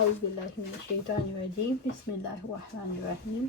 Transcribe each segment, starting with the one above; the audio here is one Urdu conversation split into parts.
اعوذ باللہ من الشیطان الرجیم بسم اللہ الرحمن الرحیم۔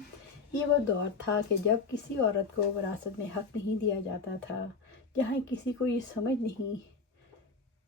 یہ وہ دور تھا کہ جب کسی عورت کو وراثت میں حق نہیں دیا جاتا تھا، جہاں کسی کو یہ سمجھ نہیں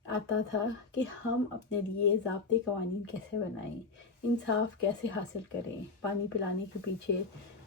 آتا تھا کہ ہم اپنے لیے ضابطے قوانین کیسے بنائیں، انصاف کیسے حاصل کریں۔ پانی پلانے کے پیچھے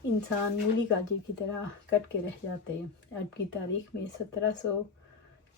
انسان مولی گاجر کی طرح کٹ کے رہ جاتے۔ عرب کی تاریخ میں 1700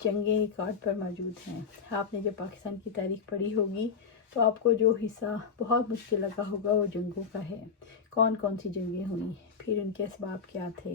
جنگیں ریکارڈ پر موجود ہیں۔ آپ نے جب پاکستان کی تاریخ پڑھی ہوگی تو آپ کو جو حصہ بہت مشکل لگا ہوگا وہ جنگوں کا ہے۔ کون کون سی جنگیں ہوئیں، پھر ان کے اسباب کیا تھے،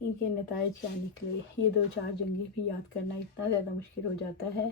ان کے نتائج کیا نکلے، یہ 2-4 جنگیں بھی یاد کرنا اتنا زیادہ مشکل ہو جاتا ہے۔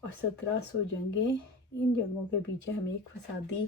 اور 1700 جنگیں، ان جنگوں کے پیچھے ہمیں ایک فسادی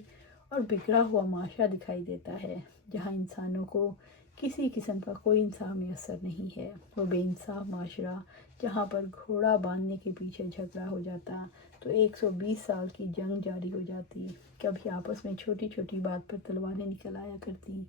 اور بگڑا ہوا معاشرہ دکھائی دیتا ہے، جہاں انسانوں کو کسی قسم کا کوئی انصاف میسر نہیں ہے۔ وہ بے انصاف معاشرہ جہاں پر گھوڑا باندھنے کے پیچھے جھگڑا ہو جاتا تو 120 سال کی جنگ جاری ہو جاتی، کبھی آپس میں چھوٹی چھوٹی بات پر تلواریں نکل آیا کرتی،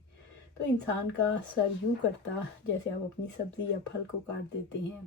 تو انسان کا سر یوں کرتا جیسے آپ اپنی سبزی یا پھل کو کاٹ دیتے ہیں۔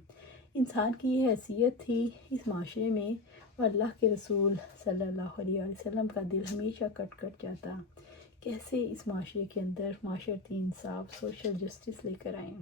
انسان کی یہ حیثیت تھی اس معاشرے میں، اور اللہ کے رسول صلی اللہ علیہ وسلم کا دل ہمیشہ کٹ کٹ جاتا، کیسے اس معاشرے کے اندر معاشرتی انصاف، سوشل جسٹس لے کر آئیں،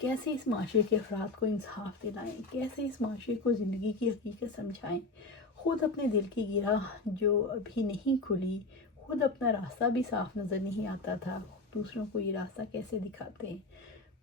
کیسے اس معاشرے کے افراد کو انصاف دلائیں، کیسے اس معاشرے کو زندگی کی حقیقت سمجھائیں۔ خود اپنے دل کی گرہ جو ابھی نہیں کھلی، خود اپنا راستہ بھی صاف نظر نہیں آتا تھا، دوسروں کو یہ راستہ کیسے دکھاتے۔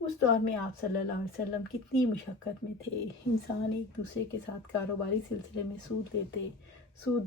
اس دور میں آپ صلی اللہ علیہ وسلم کتنی مشقت میں تھے۔ انسان ایک دوسرے کے ساتھ کاروباری سلسلے میں سود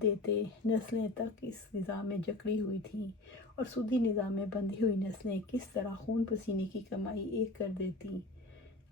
دیتے، نسلیں تک اس نظام میں جکڑی ہوئی تھیں، اور سودی نظام میں بندھی ہوئی نسلیں کس طرح خون پسینے کی کمائی ایک کر دیتی،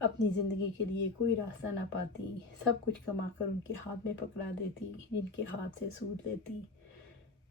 اپنی زندگی کے لیے کوئی راستہ نہ پاتی، سب کچھ کما کر ان کے ہاتھ میں پکڑا دیتی، جن کے ہاتھ سے سود لیتی۔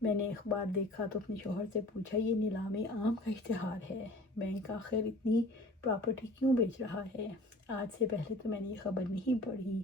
میں نے اخبار دیکھا تو اپنے شوہر سے پوچھا، یہ نیلام عام کا اشتہار ہے، بینک آخر اتنی پراپرٹی کیوں بیچ رہا ہے؟ آج سے پہلے تو میں نے یہ خبر نہیں پڑھی،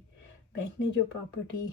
بینک نے جو پراپرٹی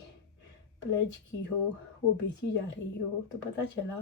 پلیج کی ہو وہ بیچی جا رہی ہو، تو پتہ چلا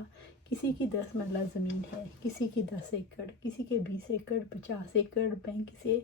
کسی کی 10 مرلہ زمین ہے، کسی کی 10 ایکڑ، کسی کے 20 ایکڑ، 50 ایکڑ بینک سے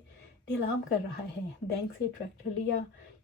نیلام کر رہا ہے۔ بینک سے ٹریکٹر لیا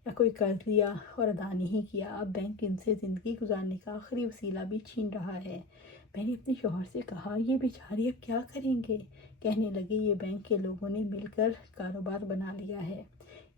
یا کوئی قرض لیا اور ادا نہیں کیا، اب بینک ان سے زندگی گزارنے کا آخری وسیلہ بھی چھین رہا ہے۔ میں نے اپنے شوہر سے کہا، یہ بیچارے اب کیا کریں گے؟ کہنے لگے، یہ بینک کے لوگوں نے مل کر کاروبار بنا لیا ہے،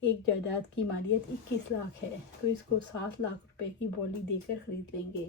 ایک جائیداد کی مالیت 21 لاکھ ہے تو اس کو 7 لاکھ روپے کی بولی دے کر خرید لیں گے۔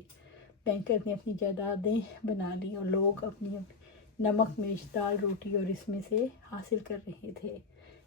بینکر نے اپنی جائیدادیں بنا لی اور لوگ اپنی نمک مرچ دال روٹی اور اس میں سے حاصل کر رہے تھے۔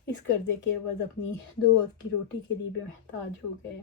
اس قرضے کے عوض اپنی 2 وقت کی روٹی کے لیے بھی محتاج ہو گئے۔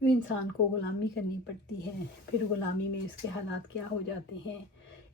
یوں انسان کو غلامی کرنی پڑتی ہے، پھر غلامی میں اس کے حالات کیا ہو جاتے ہیں،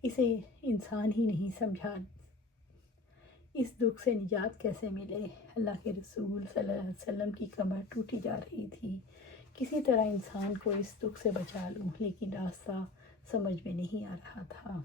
اسے انسان ہی نہیں سمجھا۔ اس دکھ سے نجات کیسے ملے؟ اللہ کے رسول صلی اللہ علیہ وسلم کی کمر ٹوٹی جا رہی تھی، کسی طرح انسان کو اس دکھ سے بچا لوں، لیکن راستہ سمجھ میں نہیں آ رہا تھا۔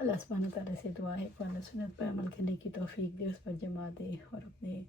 اللہ سبحانہ تعالیٰ سے دعا ہے کہ اللہ سنت پر عمل کرنے کی توفیق دے، اس پر جما دے اور اپنے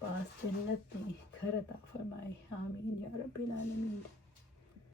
پاس جنت میں گھر عطا فرمائے۔ آمین یا رب العالمین۔